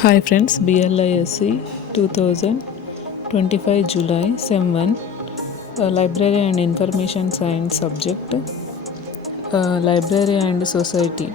Hi friends, BLISC 2025 July Sem 1 Library and Information Science subject Library and Society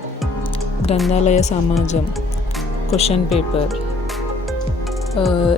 గ్రంథాలయ సమాజం question paper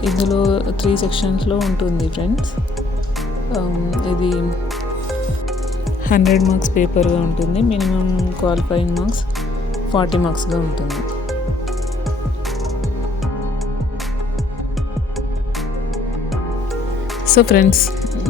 ఇందులో 3 సెక్షన్స్లో ఉంటుంది friends. ఇది 100 marks పేపర్గా ఉంటుంది. మినిమం క్వాలిఫైయింగ్ మార్క్స్ 40 మార్క్స్గా ఉంటుంది. సో ఫ్రెండ్స్,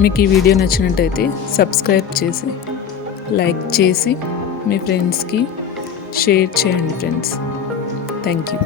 మీకు ఈ వీడియో నచ్చినట్టయితే సబ్స్క్రైబ్ చేసి లైక్ చేసి మీ ఫ్రెండ్స్కి షేర్ చేయండి ఫ్రెండ్స్. Thank you.